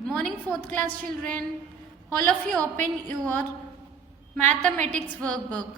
morning, 4th class children. All of you open your mathematics workbook.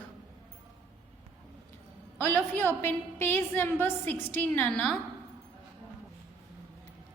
All of you open page number 16, Nana.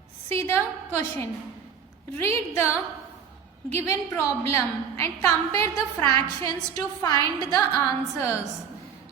See the question. Read the given problem and compare the fractions to find the answers.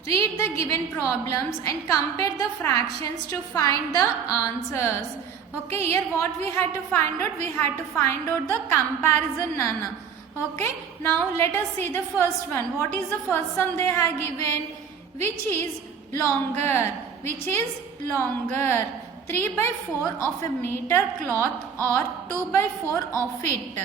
Read the given problems and compare the fractions to find the answers. Okay, here what we had to find out? We had to find out the comparison, Nana. Okay, now let us see the first one. What is the first sum they have given? Which is longer? Which is longer? 3 by 4 of a meter cloth or 2 by 4 of it?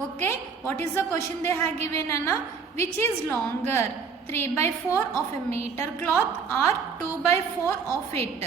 Okay, what is the question they have given, Anna? Which is longer? 3 by 4 of a meter cloth or 2 by 4 of it?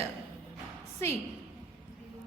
See,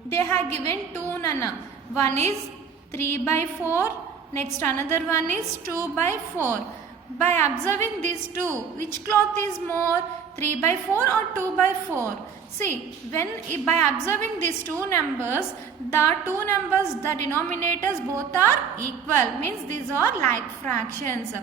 they have given two, Nana. One is 3 by 4. Next another one is 2 by 4. By observing these two, which cloth is more? 3 by 4 or 2 by 4? See, by observing these two numbers, the denominators both are equal. Means these are like fractions.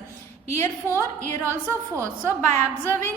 Here 4, here also 4. So by observing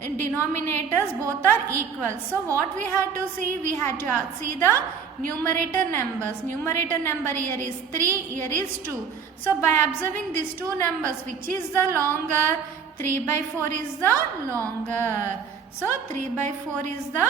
denominators both are equal. So what we had to see? We had to see the numerator numbers. Numerator number here is 3, here is 2. So by observing these two numbers, which is the longer? 3 by 4 is the longer. So 3 by 4 is the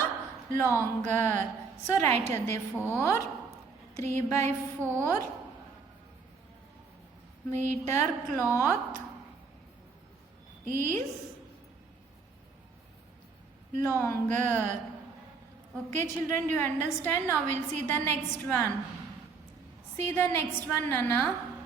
longer. So write here therefore 3 by 4 meter cloth is longer. Okay children, do you understand? Now we'll see the next one. See the next one, Nana.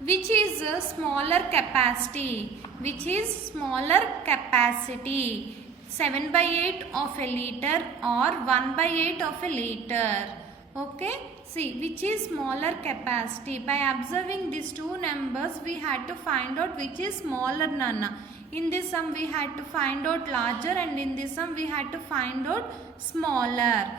Which is a smaller capacity? Which is smaller capacity? 7 by 8 of a liter or 1 by 8 of a liter? Okay. See, which is smaller capacity? By observing these two numbers, we had to find out which is smaller, Nana. In this sum, we had to find out larger, and in this sum, we had to find out smaller.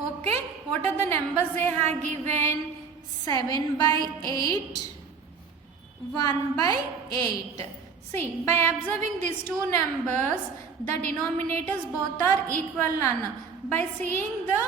Okay. What are the numbers they have given? 7 by 8. 1 by 8. See, by observing these two numbers, the denominators both are equal, Nana. By seeing the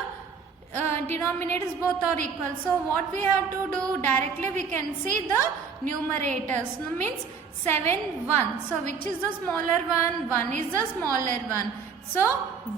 denominators both are equal. So, what we have to do? Directly we can see the numerators. Means 7, 1. So, which is the smaller one? 1 is the smaller one. So,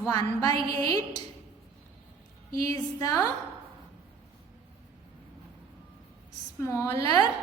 1 by 8 is the smaller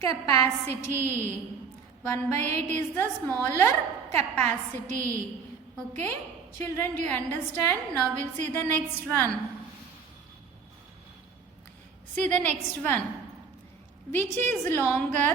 capacity. 1 by 8 is the smaller capacity. Okay. Children, do you understand? Now we'll see the next one. See the next one. Which is longer?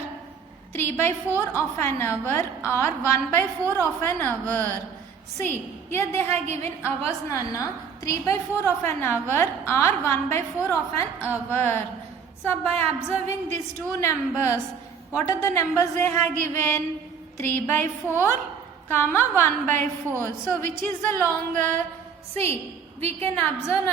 3 by 4 of an hour or 1 by 4 of an hour? See, here they have given hours, Nana. 3 by 4 of an hour or 1 by 4 of an hour. So, by observing these two numbers, what are the numbers they have given? 3 by 4, comma 1 by 4. So, which is the longer? See, we can observe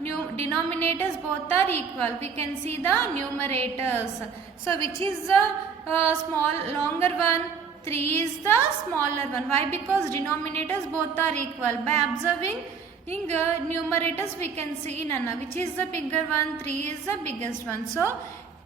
denominators both are equal. We can see the numerators. So, which is the longer one? 3 is the smaller one. Why? Because denominators both are equal. By observing in the numerators we can see, Nana, which is the bigger one? 3 is the biggest one. So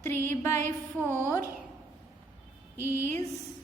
3 by 4 is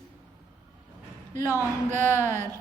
longer.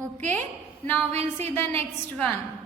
Okay. Now we'll see the next one.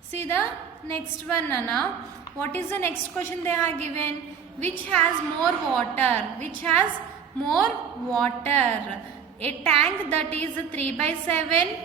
See the next one, Nana. What is the next question they are given? Which has more water? Which has more water? A tank that is 3 by 7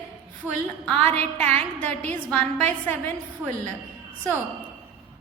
full or a tank that is 1 by 7 full. So,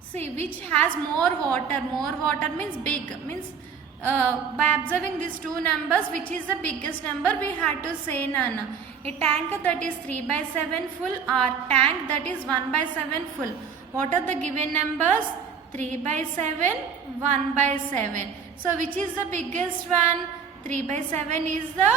see which has more water. More water means big. Means by observing these two numbers, which is the biggest number, we had to say, Nana. A tank that is 3 by 7 full or tank that is 1 by 7 full. What are the given numbers? 3 by 7, 1 by 7. So, which is the biggest one? 3 by 7 is the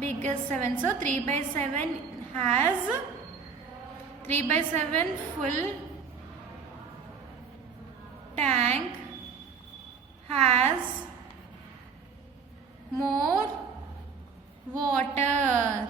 biggest 7. So, 3 by 7 has 3/7 full tank has more water.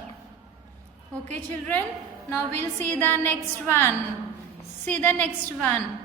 Okay children, now we'll see the next one. See the next one.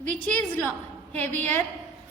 Which is heavier,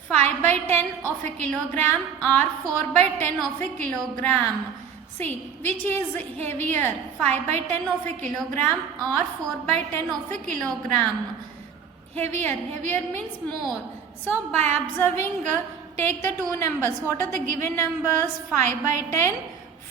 5/10 of a kilogram or 4/10 of a kilogram? See, which is heavier, 5/10 of a kilogram or 4/10 of a kilogram? Heavier means more. So by observing, take the two numbers. What are the given numbers? 5/10,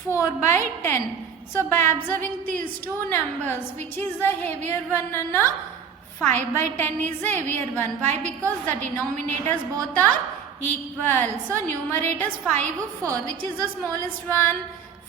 4/10. So by observing these two numbers, which is the heavier one, Anna? 5/10 is the heavier one. Why? Because the denominators both are equal. So numerators 5, 4. Which is the smallest one?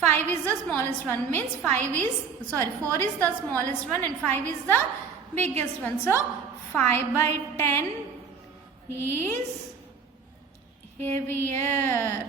5 is the smallest one. Means 4 is the smallest one and 5 is the biggest one. So 5/10 is heavier.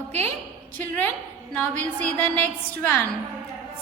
Okay children, now we'll see the next one.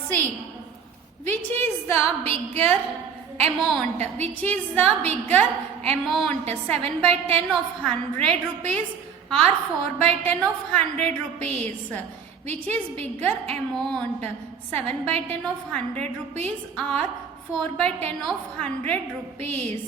See, which is the bigger amount? Which is the bigger amount? 7/10 of 100 rupees or 4/10 of 100 rupees? Which is bigger amount? 7/10 of 100 rupees or 4/10 of 100 rupees?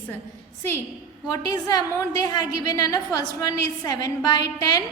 See, what is the amount they have given? And the first one is 7/10,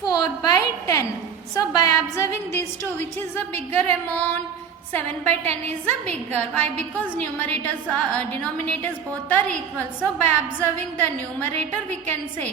4/10. So by observing these two, which is the bigger amount? 7/10 is the bigger. Why? Because denominators both are equal. So by observing the numerator, we can say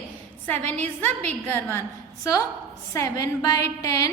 7 is the bigger one. So 7/10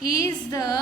is the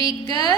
bigger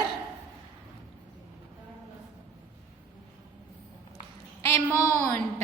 amount.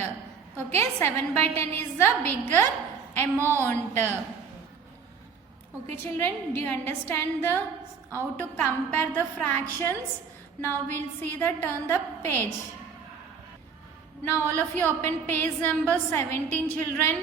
Okay, 7/10 is the bigger amount. Okay children, do you understand how to compare the fractions? Now we'll see turn the page. Now all of you open page number 17 children.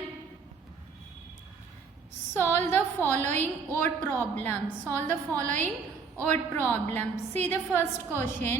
Solve the following odd problems. Solve the following odd problems. See the first question.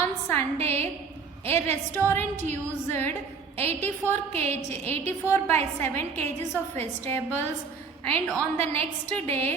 On Sunday, a restaurant used 84/7 kgs of vegetables, and on the next day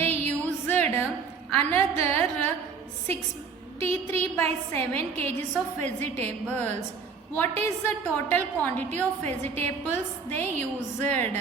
they used another 63/7 kgs of vegetables. What is the total quantity of vegetables they used?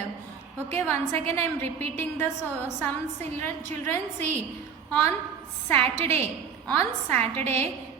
Okay, once again I am repeating the some children. See, on Saturday,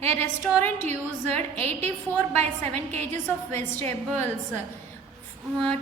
a restaurant used 84/7 kgs of vegetables.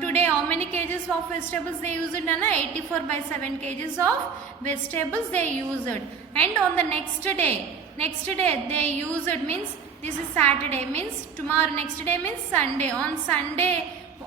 Today, how many kgs of vegetables they used? 84/7 kgs of vegetables they used. And on the next day they used, means this is Saturday, means tomorrow, next day means Sunday. On Sunday,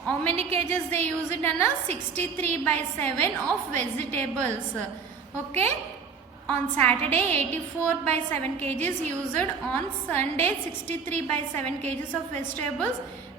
how many kgs they used? 63/7 of vegetables. Okay. On Saturday, 84/7 kgs used. On Sunday, 63/7 kgs of vegetables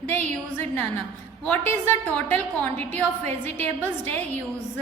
they used. Nana. What is the total quantity of vegetables they used?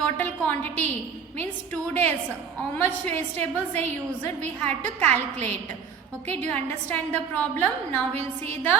Total quantity means 2 days. How much vegetables they used? We had to calculate. Okay, do you understand the problem? Now we'll see the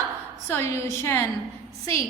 solution. See,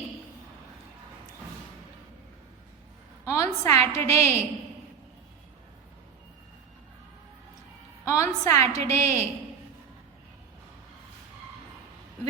on Saturday,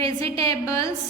vegetables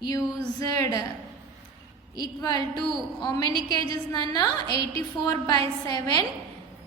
used equal to how many kgs, Nana? 84/7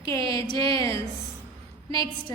kgs. Next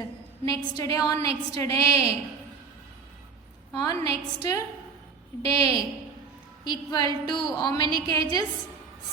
day, on next day equal to how many kgs?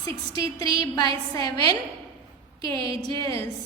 63/7 kgs.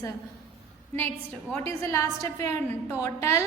Next, what is the last step here? Total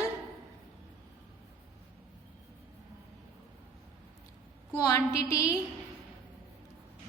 quantity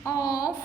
of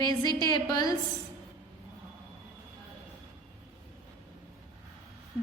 vegetables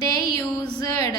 they used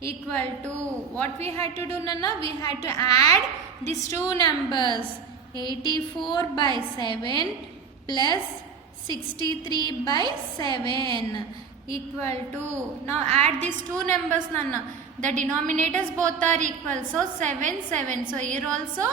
equal to, what we had to do, Nana? We had to add these two numbers, 84 by 7 plus 63 by 7 equal to, now add these two numbers, Nana. The denominators both are equal, so 7, 7. So here also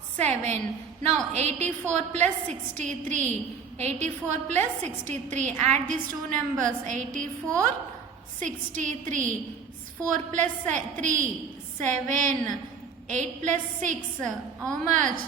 7. Now 84 plus 63. 84 plus 63. Add these two numbers. 84, 63. 4 plus 3, 7. 8 plus 6, how much?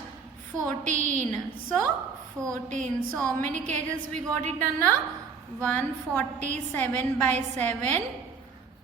14. So 14. So how many kgs we got it, Anna? 147 by 7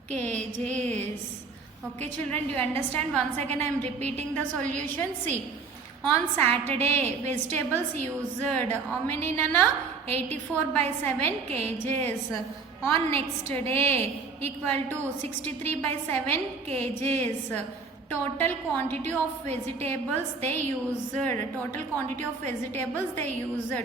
kgs. Okay children, do you understand? Once again I am repeating the solution. See, on Saturday vegetables used, how many, Nana? 84 by 7 kgs. On next day equal to 63 by 7 kgs. Total quantity of vegetables they used. Total quantity of vegetables they used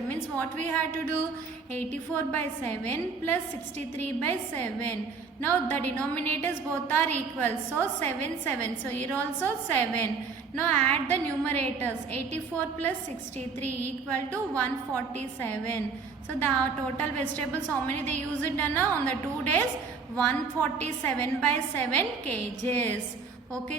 means what we had to do? 84 by 7 plus 63 by 7. Now the denominators both are equal. So 7, 7. So here also 7. Now add the numerators. 84 plus 63 equal to 147. So the total vegetables, how many they used, Nana? On the 2 days, 147 by 7 kgs. Okay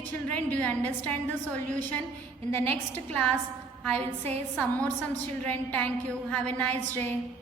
children, do you understand the solution? In the next class, I will say some more children. Thank you. Have a nice day.